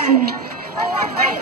काम है।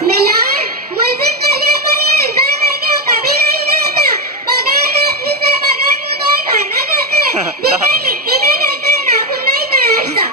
मिलान मुझे कलिया पर ये इल्जाम है कि वो कभी नहीं नहाता, बगैर नाचने से बगैर मुंह धोए खाना खाता है, जिसे मिट्टी में रहता है, नाखून नहीं तराशता।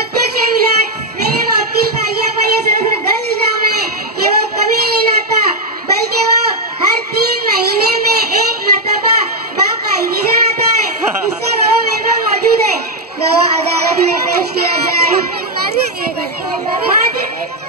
अध्यक्ष मिलान, मेरे वकील कालिया पर ये सिर्फ गलत इल्जाम है कि वो कभी नहीं नहाता, बल्कि वो हर 3 महीने में एक मरतबा बाकायदे से नहाता है। इससे वो मेरे पास मौजूद है। गवाह अदालत में पेश किया जाए।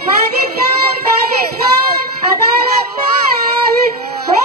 माजिद खान अदालत में हो।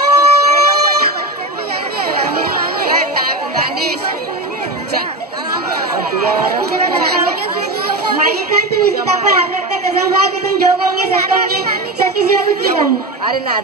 माजिद खान, तुम इस किताब पर हाथ रखकर कसम खा कि तुम जो कहोगे सच कहोगे, सच के सिवा कुछ नहीं कहूँगी। अरे ना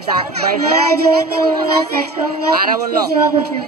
मैं जो कहूँगा सच कहूँगा, सच के सिवा कुछ नहीं।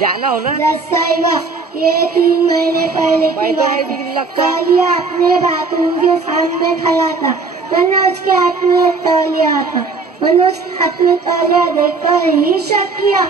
जाना हो ना। जज साहिबा, ये 3 महीने पहले की बात। कालिया अपने बाथरूम के सामने खड़ा था, मैंने उसके हाथ में तौलिया था। मैंने उसके हाथ में तौलिया देखकर ही शक किया,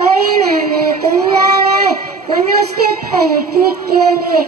कहीं मैंने तुम जाना है। मैंने उसके तहकीक के लिए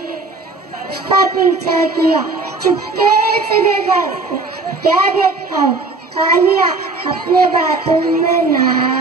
उसका पीछा किया, चुपके से देखा। क्या देखा? कालिया अपने बाथरूम में नहा।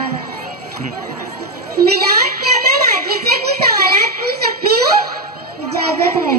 मिलान, क्या मैं माजिद से कुछ सवालात पूछ सकती हूँ? इजाजत है।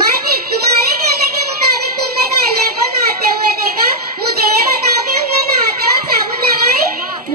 माजिद, तुम्हारे कहने के मुताबिक तुमने कालिया को नहाते हुए देखा, मुझे ये बताओ कि उसने नहाते वक्त साबुन लगाई?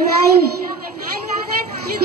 नहीं।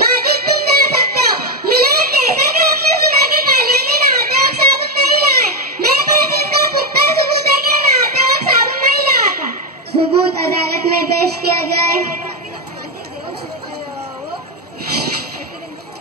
माजिद, तुम जा सकते हो। मिलान, जैसा कि हमने सुना कि कालिया ने नहाते वक्त साबुन नहीं लगाए, मेरे पास इसका पुख्ता सबूत है कि नहाते वक्त साबुन नहीं लगाता। सबूत अदालत में पेश किया जाए।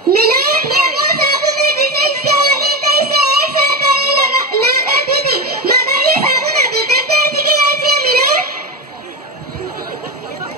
मिलान, ये वो साबुन है जिसे इसके वालिद ने इसे एक साल पहले ला कर दी थी, मगर ये साबुन अभी तक कैसी की ऐसी है।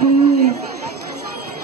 मिलान,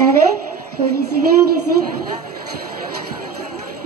अरे थोड़ी सी गंगी सी।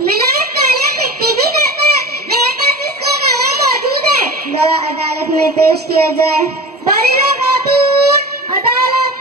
मिलान, कालिया मिट्टी भी खाता है, मेरे पास इसका गवाह मौजूद है। गवाह अदालत में पेश किया जाए। बरीरा खातून अदालत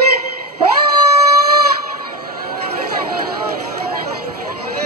में हो।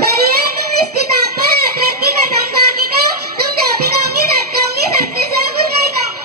बरिया, तुम इस किताब पर हाथ रख के कसम खा के कहो, तुम जो भी कहोगी सच कहूंगी, सच के सिवा कुछ नहीं कहूँगी।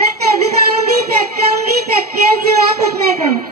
मैं जो भी कहूंगी सच कहूंगी, सच के सिवा कुछ नहीं कहूँगी।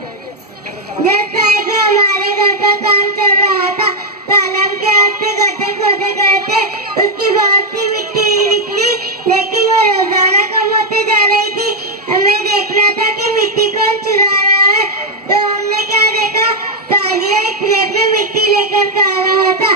जज साहब, हमारे घर का काम चल रहा था, तालाब के आगे गड्ढे खोदे गए थे, उसकी बहुत सी मिट्टी निकली, लेकिन वो रोजाना कम होते जा रही थी। हमें देखना था कि मिट्टी कौन चुरा रहा है, तो हमने क्या देखा, कालिया एक प्लेट में मिट्टी लेकर खा रहा था।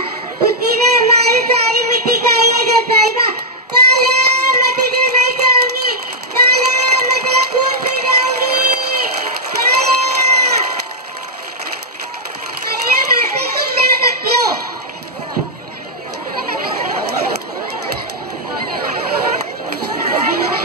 उसी ने हमारी सारी मिट्टी खाई है। जज साहिबा, कालिया, मैं तुझे नहीं चाहूंगी। कालिया, मैं तेरा खून पी जाऊंगी। कालिया, तुम जा सकती हो।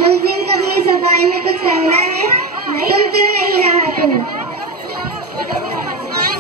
मुस्लिम कभी सफाई में कुछ करना है? तुम क्यों नहीं नहाते हो?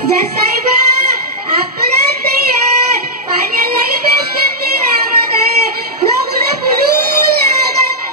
जज साहिबा, आप तो जानते ही हैं, पानी अल्लाह की बेशकीमती नेमत है। लोग उसे फजूल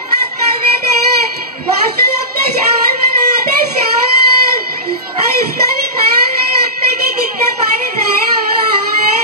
खर्च कर देते हैं। बहुत से लोग तो शावर में नहाते हैं, शावर, और इसका भी ख्याल नहीं रखते कि कितना पानी जाया हो रहा है।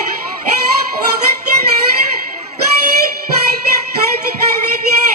एक वक्त के नहाने में कई बाल्टियां खर्च कर देती है।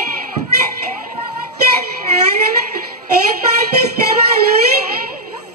नहाने में एक बाल्टी इस्तेमाल हुई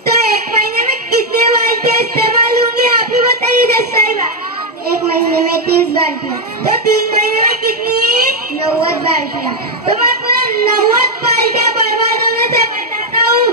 तो 1 महीने में कितने बाल्टियां इस्तेमाल होंगी, आप ही बताइए। जज साहिबा, 1 महीने में 30 बाल्टियां, तो 3 महीने में कितनी? 90 बाल्टियां। तो मैं पूरा 90 बाल्टियां बर्बाद होने से बचाता हूँ।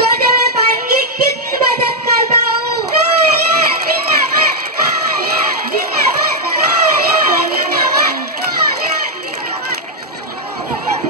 सोचो मैं पानी की कितनी बचत करता हूँ।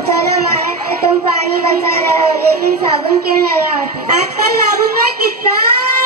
चलो माना कि तुम पानी बचा रहे हो, लेकिन साबुन क्यों नहीं लगाते? आजकल साबुन में कितना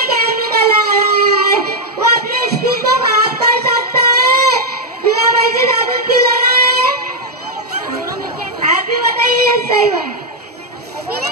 केमिकल आ रहा है, वो अपने स्किन को खराब कर सकता है, बिना वैसे साबुन क्यों लगाए? आप ही बताइए। सही बात।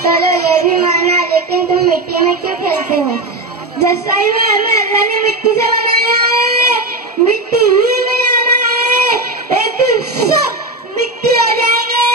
चलो ये भी माना, लेकिन तुम मिट्टी में क्यों खेलते हो? जज साहिब, हमें अल्लाह ने मिट्टी से बनाया है, मिट्टी ही में जाना है, एक दिन सब मिट्टी हो जाएंगे।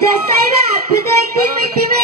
जज साहिब, आप भी तो एक दिन मिट्टी में